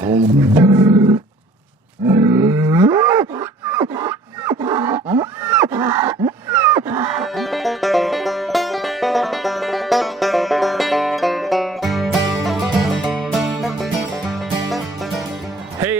Hey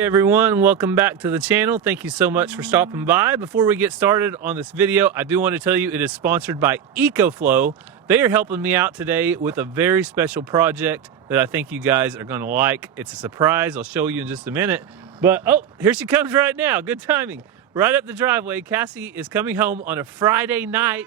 everyone, welcome back to the channel. Thank you so much for stopping by. Before we get started on this video, I do want to tell you it is sponsored by EcoFlow. They are helping me out today with a very special project that I think you guys are going to like. It's a surprise. I'll show you in just a minute. But oh, here she comes right now. Good timing. Right up the driveway. Cassie is coming home on a Friday night.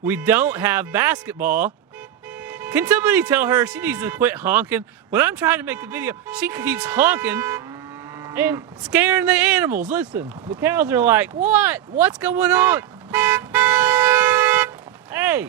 We don't have basketball. Can somebody tell her she needs to quit honking? When I'm trying to make a video, she keeps honking and scaring the animals. Listen, the cows are like, what? What's going on? Hey,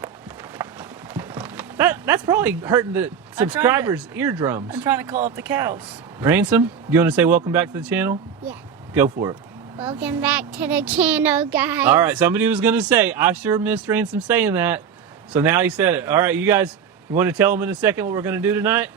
that's probably hurting the subscribers' eardrums. I'm trying to call up the cows. Ransom, you want to say welcome back to the channel? Yeah. Go for it. Welcome back to the channel, guys. All right, somebody was going to say, I sure missed Ransom saying that. So now he said it. All right, you guys, you want to tell them in a second what we're going to do tonight?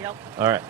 Yep. All right.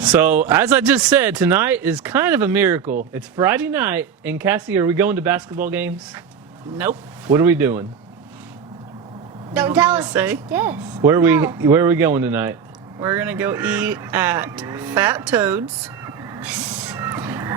So, as I just said, tonight is kind of a miracle. It's Friday night, and Cassie, are we going to basketball games? Nope. What are we doing? Don't tell us. Say Yes. Where are we going tonight? we're gonna go eat at Fat Toads,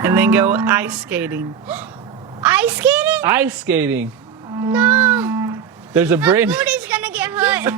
and then go ice skating. Ice skating? Ice skating. No. There's a My brand. booty's gonna get hurt.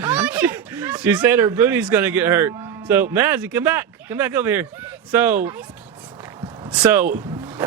My booty. She said her booty's gonna get hurt. So, Mazzy, come back over here. So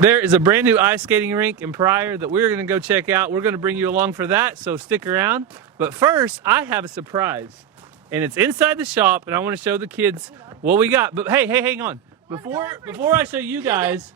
there is a brand new ice skating rink in Pryor that we're gonna go check out. We're gonna bring you along for that, so stick around. But first, I have a surprise, and it's inside the shop, and I want to show the kids what we got. But hey, hang on. Before I show you guys,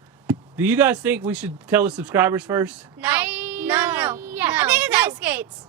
do you guys think we should tell the subscribers first? No. Yeah. I think it's ice skates.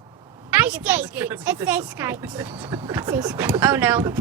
Ice skates. It's ice skates. Oh no.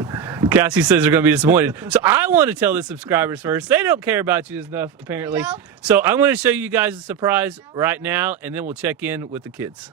Cassie says they're going to be disappointed. So I want to tell the subscribers first. They don't care about you enough, apparently. No. So I'm going to show you guys a surprise right now, and then we'll check in with the kids.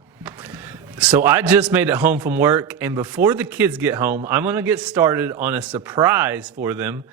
So I just made it home from work, and before the kids get home, I'm going to get started on a surprise for them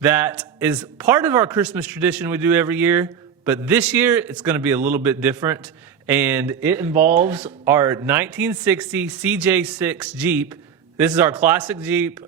that is part of our Christmas tradition we do every year, but this year it's going to be a little bit different, and it involves our 1960 CJ6 Jeep. This is our classic Jeep.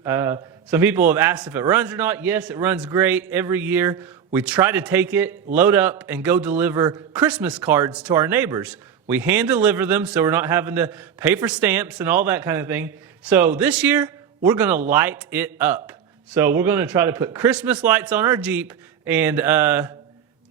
Some people have asked if it runs or not. Yes, it runs great every year. We try to take it, load up, and go deliver Christmas cards to our neighbors. We hand deliver them, so we're not having to pay for stamps and all that kind of thing. So this year, we're going to light it up. So we're going to try to put Christmas lights on our Jeep, and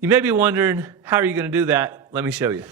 you may be wondering, how are you going to do that? Let me show you.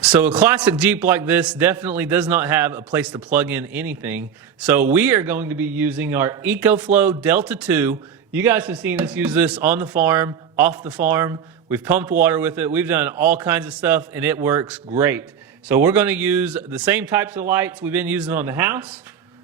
So a classic Jeep like this definitely does not have a place to plug in anything. So we are going to be using our EcoFlow Delta 2. You guys have seen us use this on the farm, off the farm. We've pumped water with it. We've done all kinds of stuff, and it works great. So we're going to use the same types of lights we've been using on the house.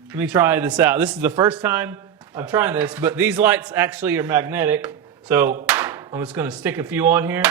Let me try this out. This is the first time I'm trying this, but these lights actually are magnetic. So I'm just going to stick a few on here.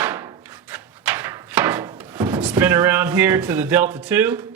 Spin around here to the Delta 2.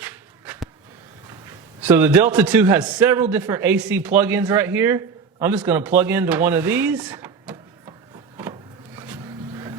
So the Delta 2 has several different AC plug-ins right here. I'm just going to plug into one of these.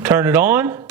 Turn it on.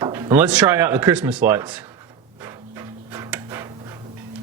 And let's try out the Christmas lights.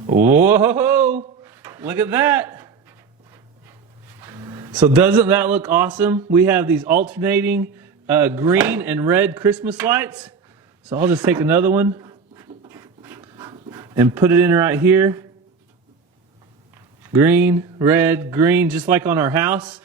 Whoa! Look at that. So doesn't that look awesome? We have these alternating green and red Christmas lights. So I'll just take another one and put it in right here. Green, red, green, just like on our house.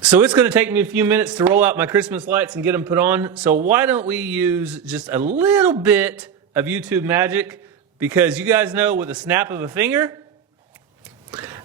So it's going to take me a few minutes to roll out my Christmas lights and get them put on. So why don't we use just a little bit of YouTube magic? Because you guys know with a snap of a finger,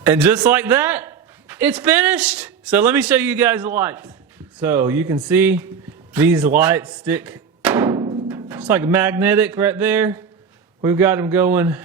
and just like that, it's finished. So let me show you guys the lights. So you can see these lights stick just like magnetic right there. We've got them going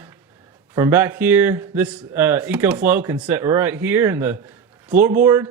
from back here. This EcoFlow can sit right here in the floorboard.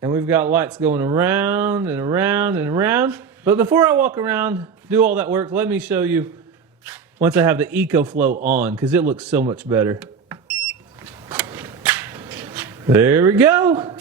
And we've got lights going around and around and around. But before I walk around, do all that work, let me show you once I have the EcoFlow on, because it looks so much better. There we go.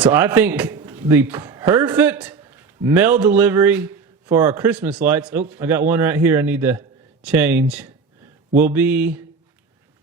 So I think the perfect mail delivery for our Christmas lights, oh, I got one right here I need to change, will be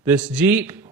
this Jeep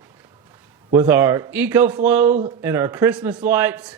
with our EcoFlow and our Christmas lights.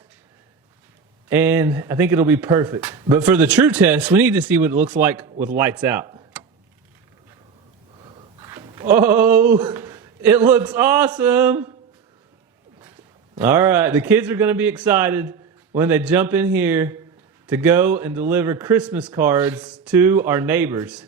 And I think it'll be perfect. But for the true test, we need to see what it looks like with lights out. Oh, it looks awesome. All right, the kids are going to be excited when they jump in here to go and deliver Christmas cards to our neighbors.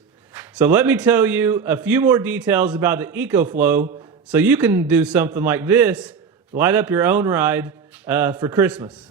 So let me tell you a few more details about the EcoFlow so you can do something like this, light up your own ride for Christmas.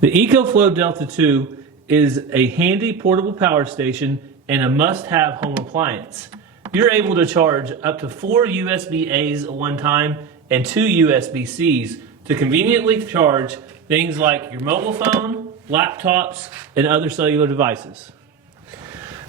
The EcoFlow Delta 2 is a handy portable power station and a must-have home appliance. You're able to charge up to 4 USB-A's at one time and 2 USB-C's to conveniently charge things like your mobile phone, laptops, and other cellular devices.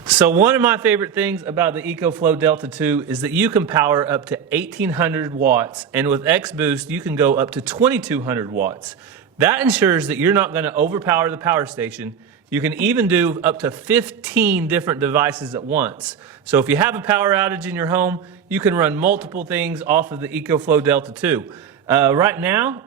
So one of my favorite things about the EcoFlow Delta 2 is that you can power up to 1,800 watts, and with X-Boost you can go up to 2,200 watts. That ensures that you're not going to overpower the power station. You can even do up to 15 different devices at once. So if you have a power outage in your home, you can run multiple things off of the EcoFlow Delta 2. Right now,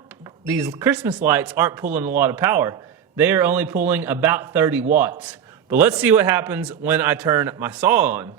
these Christmas lights aren't pulling a lot of power. They are only pulling about 30 watts. But let's see what happens when I turn my saw on.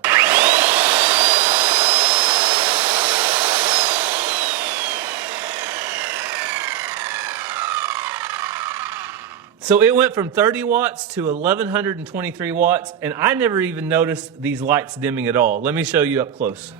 So it went from 30 watts to 1,123 watts, and I never even noticed these lights dimming at all. Let me show you up close.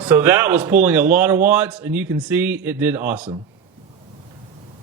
So that was pulling a lot of watts, and you can see it did awesome.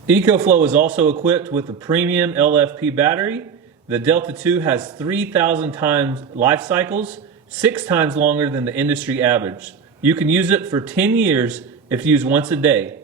EcoFlow is also equipped with a premium LFP battery. The Delta 2 has 3,000 times life cycles, 6 times longer than the industry average. You can use it for 10 years if used once a day.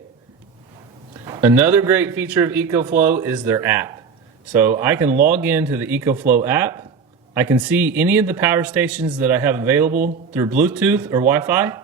Another great feature of EcoFlow is their app. So I can log into the EcoFlow app. I can see any of the power stations that I have available through Bluetooth or Wi-Fi,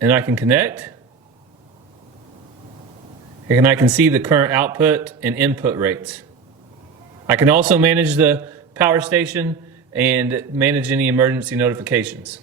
and I can connect. And I can see the current output and input rates. I can also manage the power station and manage any emergency notifications.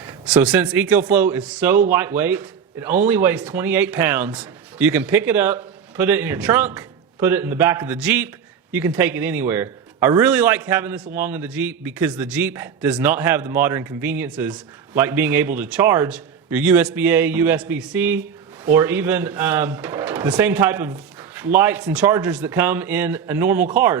So since EcoFlow is so lightweight, it only weighs 28 pounds, you can pick it up, put it in your trunk, put it in the back of the Jeep, you can take it anywhere. I really like having this along in the Jeep because the Jeep does not have the modern conveniences like being able to charge your USB-A, USB-C, or even the same type of lights and chargers that come in a normal car,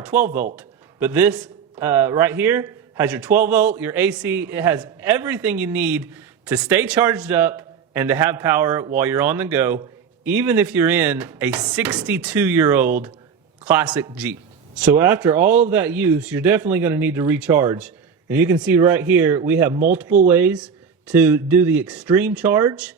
12 volt. But this right here has your 12 volt, your AC. It has everything you need to stay charged up and to have power while you're on the go, even if you're in a 62-year-old classic Jeep. So after all of that use, you're definitely going to need to recharge. And you can see right here, we have multiple ways to do the extreme charge.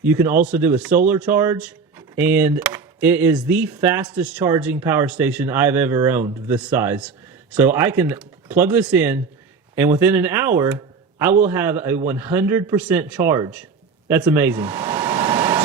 You can also do a solar charge, and it is the fastest charging power station I've ever owned of this size. So I can plug this in, and within an hour, I will have a 100% charge. That's amazing.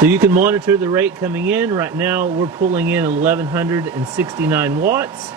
So you can monitor the rate coming in. Right now, we're pulling in 1,169 watts,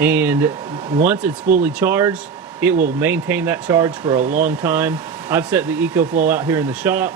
and once it's fully charged, it will maintain that charge for a long time. I've set the EcoFlow out here in the shop,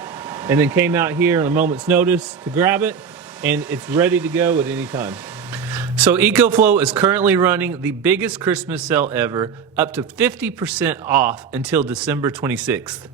and then came out here on a moment's notice to grab it, and it's ready to go at any time. So EcoFlow is currently running the biggest Christmas sale ever, up to 50% off until December 26th.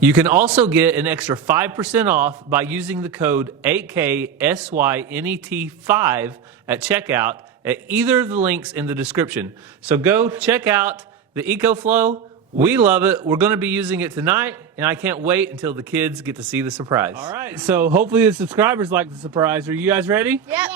You can also get an extra 5% off by using the code 8KSYNET5 at checkout at either of the links in the description. So go check out the EcoFlow. We love it. We're going to be using it tonight, and I can't wait until the kids get to see the surprise. All right, so hopefully the subscribers like the surprise. Are you guys ready? Yep.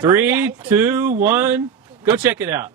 3, 2, 1, go check it out.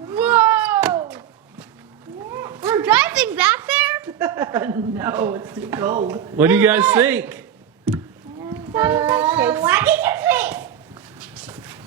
Whoa! We're driving back there? No, it's too cold. What do you guys think? Why did you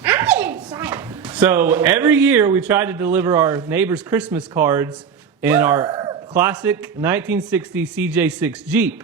I'm getting excited. So every year we try to deliver our neighbors Christmas cards in our classic 1960 CJ6 Jeep.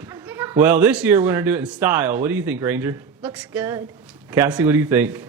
Well, this year we're going to do it in style. What do you think, Ranger? Looks good. Cassie, what do you think?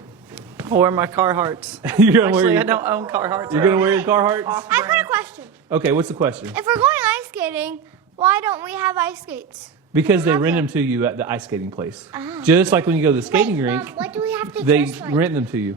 I'll wear my Carhartts. You're gonna wear Actually, your, I don't own Carhartts. You're going to wear your Carhartts? I've got a question. Okay, what's the question? If we're going ice skating, why don't we have ice skates? Because they rent them to you at the ice skating place. Just like when you go to the skating rink, What do we have to they dress like? rent them to you.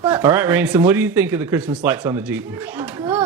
But All right, Ransom, what do you think of the Christmas lights on the Jeep?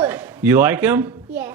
good. You like them? Yeah.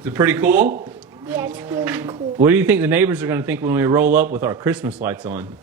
Is it pretty cool? Yeah, it's really cool. What do you think the neighbors are going to think when we roll up with our Christmas lights on?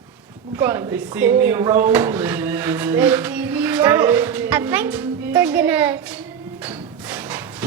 They see me rolling. I think they're gonna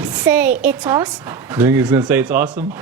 say it's awesome. You think he's going to say it's awesome?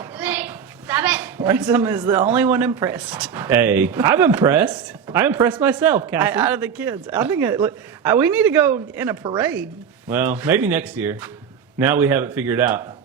Stop it. Ransom is the only one impressed. Hey, I'm impressed. I impressed myself, Cassie. Out of the kids, I think we need to go in a parade. Well, maybe next year. Now we have it figured out.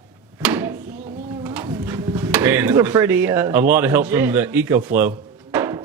And Those are pretty. a lot of help from the EcoFlow.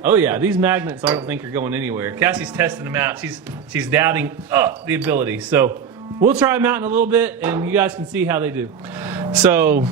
Oh yeah, these magnets I don't think are going anywhere. Cassie's testing them out. She's doubting the ability. So we'll try them out in a little bit, and you guys can see how they do. So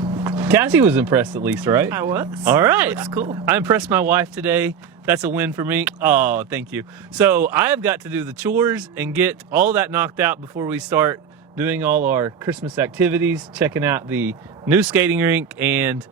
Cassie was impressed at least, right? I was. All right. Looks cool. I impressed my wife today. That's a win for me. Oh, thank you. So I have got to do the chores and get all that knocked out before we start doing all our Christmas activities, checking out the new skating rink, and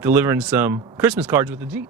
delivering some Christmas cards with the Jeep.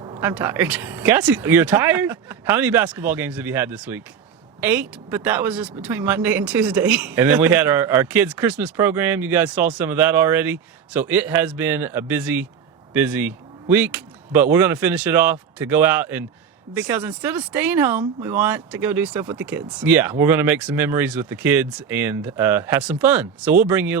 I'm tired. Cassie, you're tired? How many basketball games have you had this week? 8, but that was just between Monday and Tuesday. And then we had our kids' Christmas program. You guys saw some of that already. So it has been a busy, busy week. But we're going to finish it off to go out and... Because instead of staying home, we want to go do stuff with the kids. Yeah, we're going to make some memories with the kids and have some fun. So we'll bring you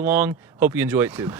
along. Hope you enjoy it too.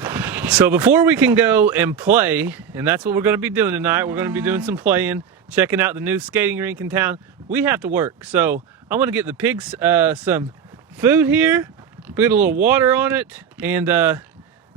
So before we can go and play, and that's what we're going to be doing tonight, we're going to be doing some playing, checking out the new skating rink in town. We have to work. So I want to get the pigs some food here, put a little water on it, and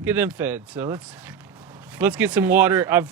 get them fed. So let's get some water. I've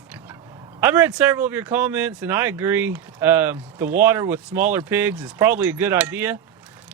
read several of your comments, and I agree. The water with smaller pigs is probably a good idea.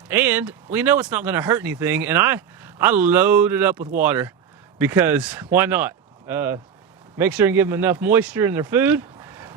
And we know it's not going to hurt anything. And I load it up with water because why not? Make sure and give them enough moisture in their food.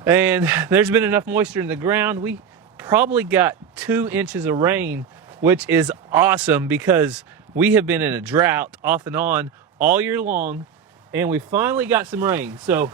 And there's been enough moisture in the ground. We probably got 2 inches of rain, which is awesome because we have been in a drought off and on all year long. And we finally got some rain. So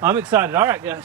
I'm excited. All right, guys.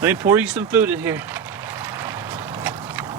Let me pour you some food in here.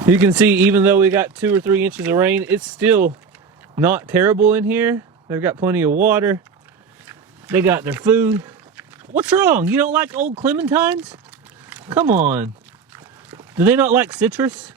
You can see, even though we got 2 or 3 inches of rain, it's still not terrible in here. They've got plenty of water. They got their food. What's wrong? You don't like old clementines? Come on. Do they not like citrus?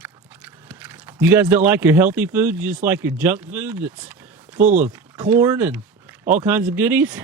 You guys don't like your healthy food? You just like your junk food that's full of corn and all kinds of goodies?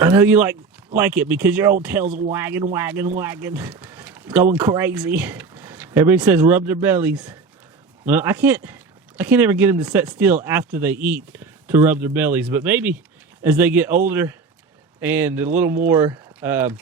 I know you like it because your old tail's wagging, going crazy. Everybody says rub their bellies. I can't ever get them to sit still after they eat to rub their bellies, but maybe as they get older and a little more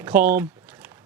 calm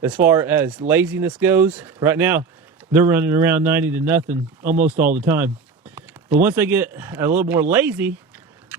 as far as laziness goes. Right now, they're running around 90 to nothing almost all the time. But once they get a little more lazy,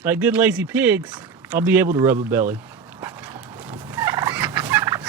like good lazy pigs, I'll be able to rub a belly.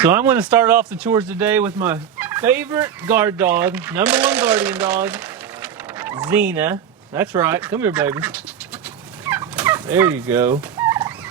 So I'm going to start off the chores today with my favorite guard dog, #1 guardian dog, Xena. That's right. Come here, baby. There you go.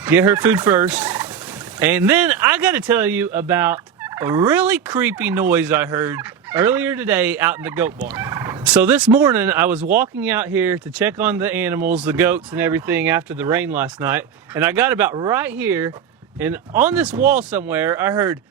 Get her food first. And then I got to tell you about a really creepy noise I heard earlier today out in the goat barn. So this morning I was walking out here to check on the animals, the goats and everything after the rain last night. And I got about right here, and on this wall somewhere I heard,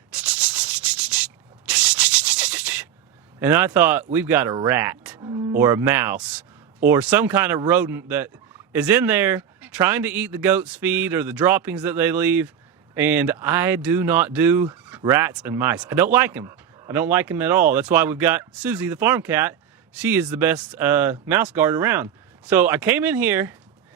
and I thought, we've got a rat or a mouse or some kind of rodent that is in there trying to eat the goat's feed or the droppings that they leave. And I do not do rats and mice. I don't like them. I don't like them at all. That's why we've got Susie, the farm cat. She is the best mouse guard around. So I came in here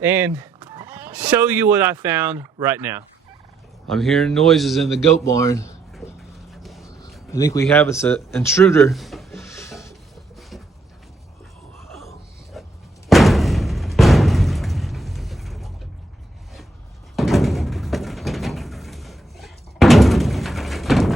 and show you what I found right now. I'm hearing noises in the goat barn. I think we have us an intruder.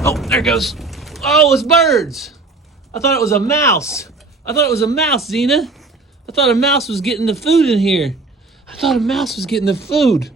Oh, there it goes. Oh, it's birds. I thought it was a mouse. I thought it was a mouse, Xena. I thought a mouse was getting the food in here. I thought a mouse was getting the food.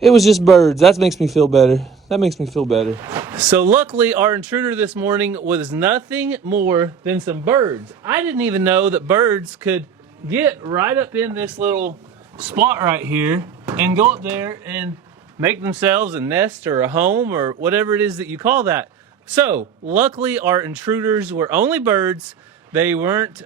It was just birds. That makes me feel better. That makes me feel better. So luckily, our intruder this morning was nothing more than some birds. I didn't even know that birds could get right up in this little spot right here and go up there and make themselves a nest or a home or whatever it is that you call that. So luckily, our intruders were only birds. They weren't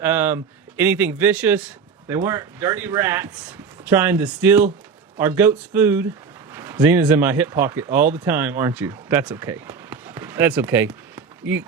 anything vicious. They weren't dirty rats trying to steal our goat's food. Xena's in my hip pocket all the time, aren't you? That's okay. That's okay. You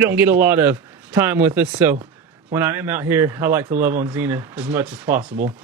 don't get a lot of time with us, so when I am out here, I like to love on Xena as much as possible.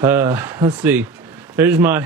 Let's see. There's my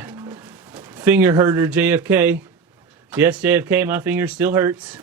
finger herder, JFK. Yes, JFK, my finger still hurts.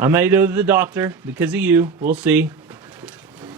I may go to the doctor because of you. We'll see.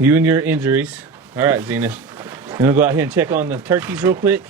You and your injuries. All right, Xena. You want to go out here and check on the turkeys real quick?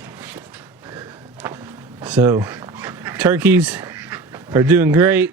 So, turkeys are doing great.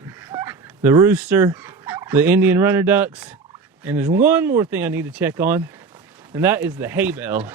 The rooster, the Indian runner ducks, and there's one more thing I need to check on, and that is the hay bale.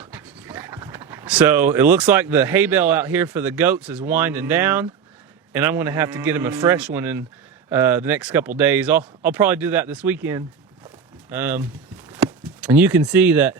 So it looks like the hay bale out here for the goats is winding down, and I'm gonna have to get them a fresh one in the next couple days. I'll probably do that this weekend. And you can see that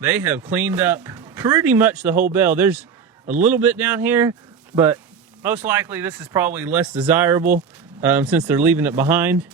they have cleaned up pretty much the whole bale. There's a little bit down here, but most likely this is probably less desirable since they're leaving it behind.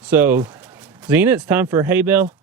So, Xena, it's time for a hay bale.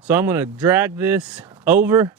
So I'm gonna drag this over,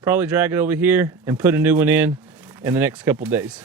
probably drag it over here and put a new one in the next couple days.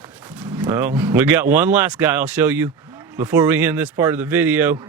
Well, we got one last guy I'll show you before we end this part of the video.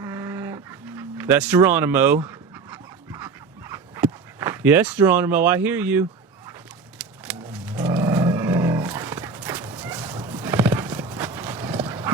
That's Geronimo. Yes, Geronimo, I hear you.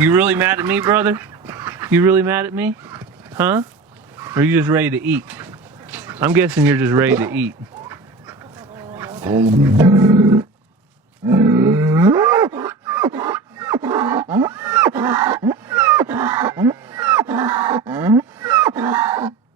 You really mad at me, brother? You really mad at me? Huh? Or are you just ready to eat? I'm guessing you're just ready to eat.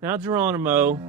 Now, Geronimo,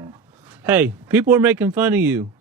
hey, people are making fun of you.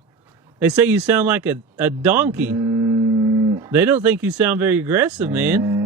They say you sound like a donkey. They don't think you sound very aggressive, man.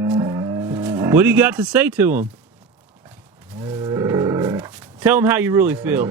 What do you got to say to them? Tell them how you really feel.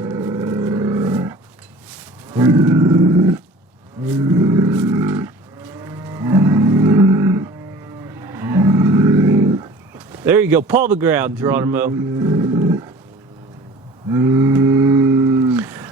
There you go. Paw the ground, Geronimo.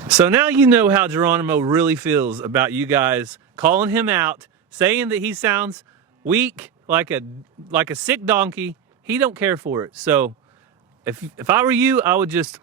So now you know how Geronimo really feels about you guys calling him out, saying that he sounds weak, like a sick donkey. He don't care for it. So if I were you, I would just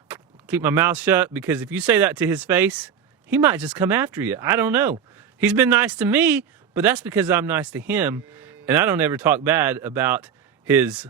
keep my mouth shut, because if you say that to his face, he might just come after you. I don't know. He's been nice to me, but that's because I'm nice to him, and I don't ever talk bad about his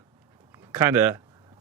kind of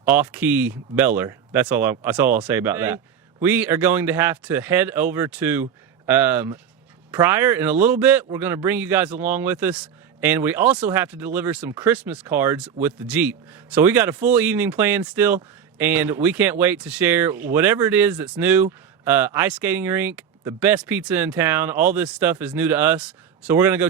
off-key beller. That's all I'll say about that. We are going to have to head over to Pryor in a little bit. We're going to bring you guys along with us, and we also have to deliver some Christmas cards with the Jeep. So we got a full evening planned still, and we can't wait to share whatever it is that's new. Ice skating rink, the best pizza in town. All this stuff is new to us, so we're gonna go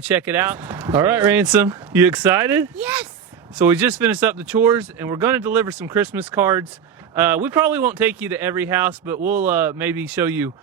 check it out. All right, Ransom, you excited? Yes. So we just finished up the chores, and we're gonna deliver some Christmas cards. We probably won't take you to every house, but we'll maybe show you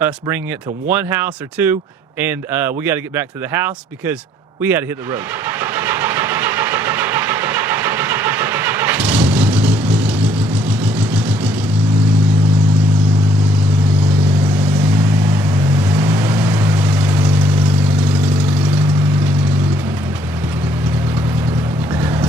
us bringing it to one house or two, and we gotta get back to the house because we gotta hit the road.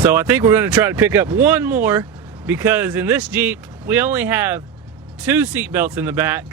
So I think we're gonna try to pick up one more, because in this Jeep, we only have 2 seat belts in the back,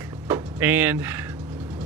and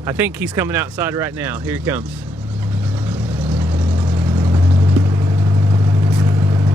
I think he's coming outside right now. Here he comes.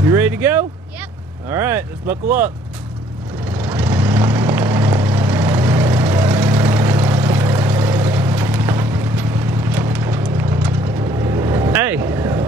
You ready to go? Yep. All right, let's buckle up.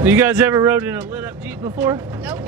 You guys ever rode in a lit up Jeep before? Nope.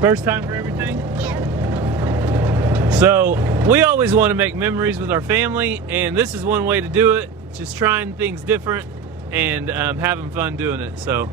First time for everything? Yeah. So we always want to make memories with our family, and this is one way to do it. Just trying things different and having fun doing it. So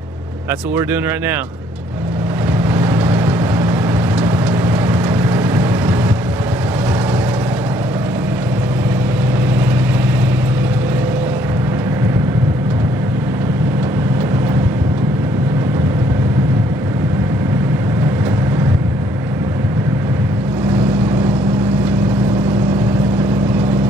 that's what we're doing right now.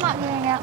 Not getting out.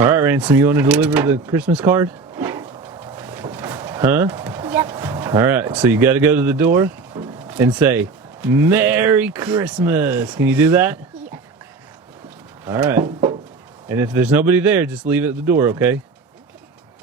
All right, Ransom, you want to deliver the Christmas card? Huh? Yep. All right, so you got to go to the door and say, Merry Christmas. Can you do that? Yeah. All right. And if there's nobody there, just leave it at the door, okay?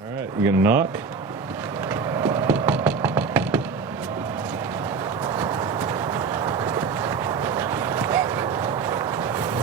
All right, you're gonna knock.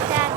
Dad,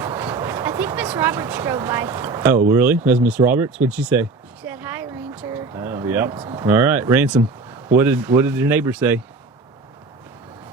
I think Miss Roberts drove by. Oh, really? That's Miss Roberts? What'd she say? She said, "Hi, Ranger." Oh, yep. All right, Ransom. What did your neighbor say?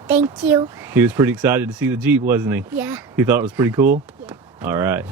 Thank you. He was pretty excited to see the Jeep, wasn't he? Yeah. He thought it was pretty cool? Yeah. All right.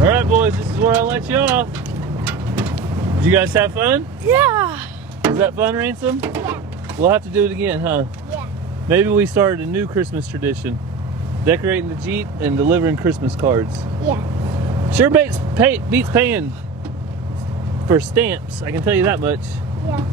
All right, boys, this is where I'll let you off. Did you guys have fun? Yeah. Was that fun, Ransom? Yeah. We'll have to do it again, huh? Yeah. Maybe we started a new Christmas tradition. Decorating the Jeep and delivering Christmas cards. Yeah. Sure beats paying for stamps, I can tell you that much. Yeah.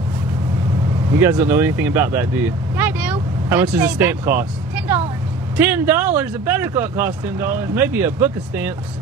You guys don't know anything about that, do you? Yeah, I do. How much does a stamp cost? $10. $10? It better cost $10. Maybe a book of stamps.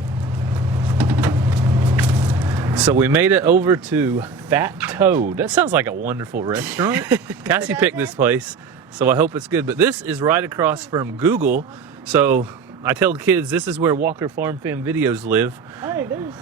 So we made it over to Fat Toad. That sounds like a wonderful restaurant. Cassie picked this place, so I hope it's good. But this is right across from Google. So I tell the kids this is where Walker Farm Fam Videos live. Hey, there's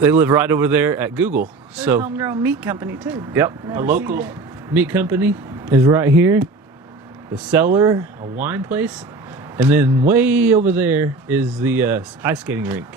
They live right over there at Google. So homegrown meat company too. yep, Never a seen local that. meat company is right here. The cellar, a wine place, and then way over there is the ice skating rink.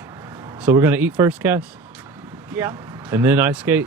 So we're gonna eat first, Cass, Yeah. and then ice skate.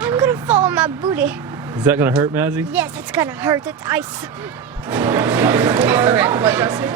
I'm gonna fall on my booty. Is that gonna hurt, Mazzy? Yes, it's gonna hurt. It's ice. Okay, what dressing?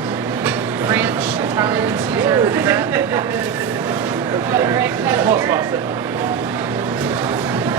Ranch, Italian, Caesar, is that?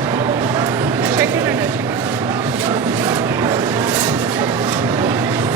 Chicken or no chicken?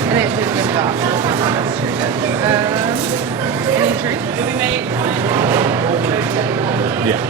And it didn't get off. Any drinks? Yeah.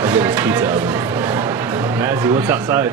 I'll get this pizza oven. Mazzy, what's outside?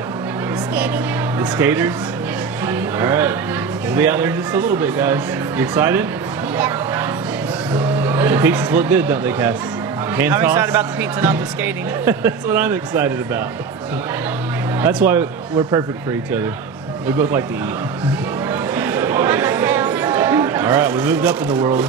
Skating. The skaters? Alright. We'll be out there in just a little bit, guys. You excited? Yeah. The pizzas look good, don't they, Cass? Hand I'm toss? excited about the pizza, not the skating. That's what I'm excited about. That's why we're perfect for each other. We both like to eat. Alright, we moved up in the world.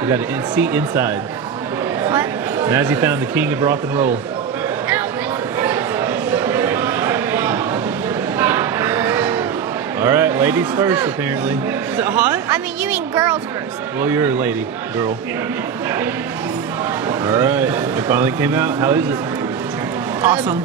We got a seat inside. What? Mazzy found the king of rock and roll. Alright, ladies first, apparently. Is it hot? I mean, you mean girls first. Well, you're a lady, girl. Alright, it finally came out. How is it? Awesome.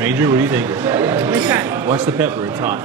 Ranger, what do you think? Let's try. Watch the pepper, it's hot.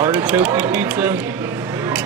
Artichoke pizza.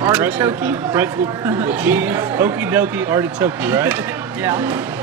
Artichoke. Pretzel with cheese. Okie dokie artichoke, right? Yeah.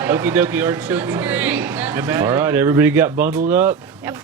Okie dokie artichoke. Alright, everybody got bundled up. Yep.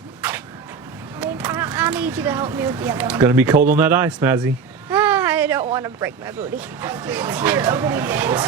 I need you to help me with the other one. Gonna be cold on that ice, Mazzy. I don't want to break my booty. Here, opening days.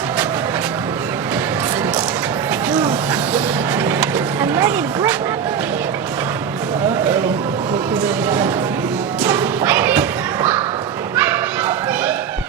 I'm ready to break my booty.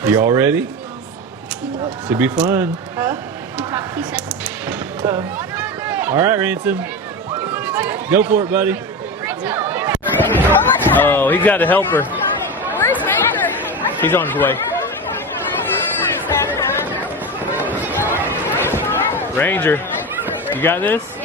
You all ready? Should be fun. He says. Alright, Ransom. You want to Go for it, buddy. Oh, he's got a helper. Where's Ranger? He's on his way. Ranger, you got this?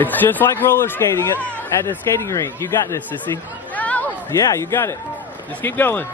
It's just like roller skating at a skating rink. You got this, sissy. No. Yeah, you got it. Just keep going.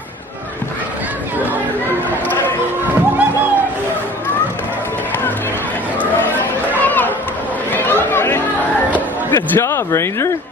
Good job, Ranger.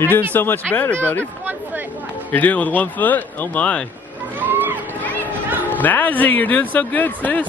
You're doing so much better, buddy. With 1 foot. You're doing it with 1 foot? Oh my. Mazzy, you're doing so good, sis.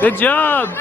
Good job.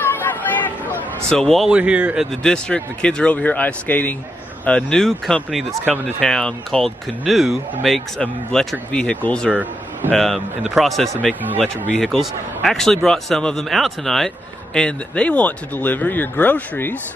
So while we're here at the district, the kids are over here ice skating. A new company that's coming to town called Canoe that makes electric vehicles, or in the process of making electric vehicles, actually brought some of them out tonight, and they want to deliver your groceries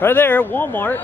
right there at Walmart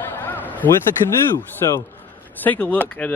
with a canoe. So let's take a look at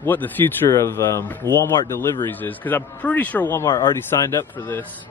what the future of Walmart deliveries is, because I'm pretty sure Walmart already signed up for this.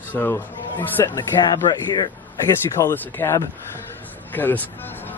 So they're setting the cab right here. I guess you call this a cab. Got this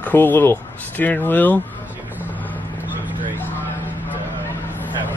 cool little steering wheel.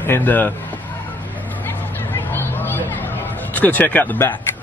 And let's go check out the back.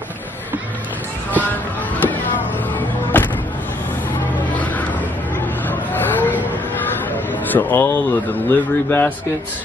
So all the delivery baskets.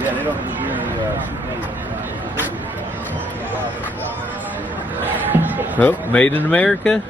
Yeah, they don't have to do any Oh, made in America.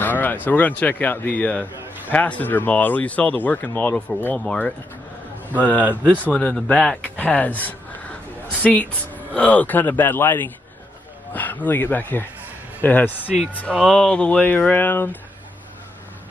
All right, so we're going to check out the passenger model. You saw the working model for Walmart, but this one in the back has seats. Oh, kind of bad lighting. Let me get back here. It has seats all the way around.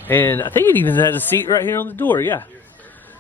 And I think it even has a seat right here on the door, yeah.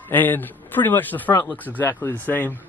And pretty much the front looks exactly the same.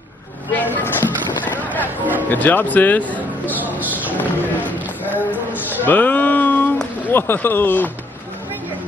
Good job, sis. Boom! Whoa!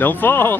Don't fall.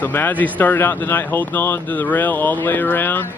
So Mazzy started out the night holding on to the rail all the way around.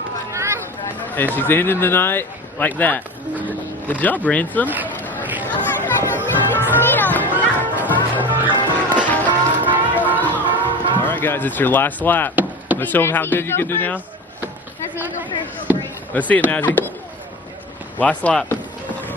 And she's ending the night like that. Good job, Ransom. Guys, it's your last lap. Let's show them how good you can do now. Let's see it, Mazzy. Last lap.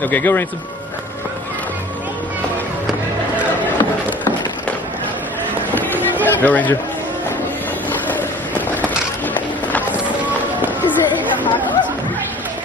Okay, go, Ransom. Go, Ranger.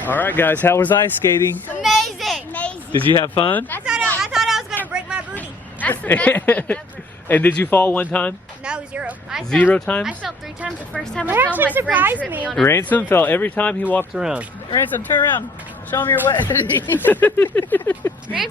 All right, guys, how was ice skating? Amazing. Amazing. Did you have fun? I thought I was gonna break my booty. That's the best thing ever. And did you fall one time? No, 0. Zero times? I fell 3 times the first time I fell. My friend tripped me on it. Ransom fell every time he walked around. Ransom, turn around. Show him your wet.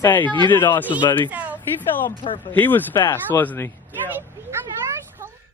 Hey, you did awesome, buddy. He fell on purpose. He was fast, wasn't he? Yeah.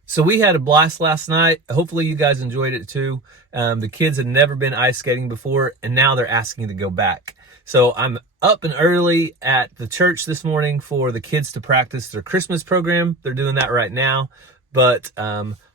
So we had a blast last night. Hopefully you guys enjoyed it too. The kids had never been ice skating before, and now they're asking to go back. So I'm up and early at the church this morning for the kids to practice their Christmas program. They're doing that right now. But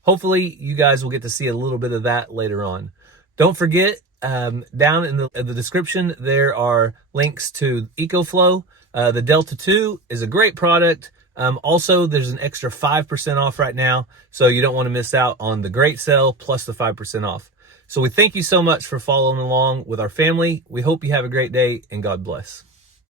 hopefully you guys will get to see a little bit of that later on. Don't forget, down in the description, there are links to EcoFlow. The Delta 2 is a great product. Also, there's an extra 5% off right now, so you don't want to miss out on the great sale plus the 5% off. So we thank you so much for following along with our family. We hope you have a great day, and God bless.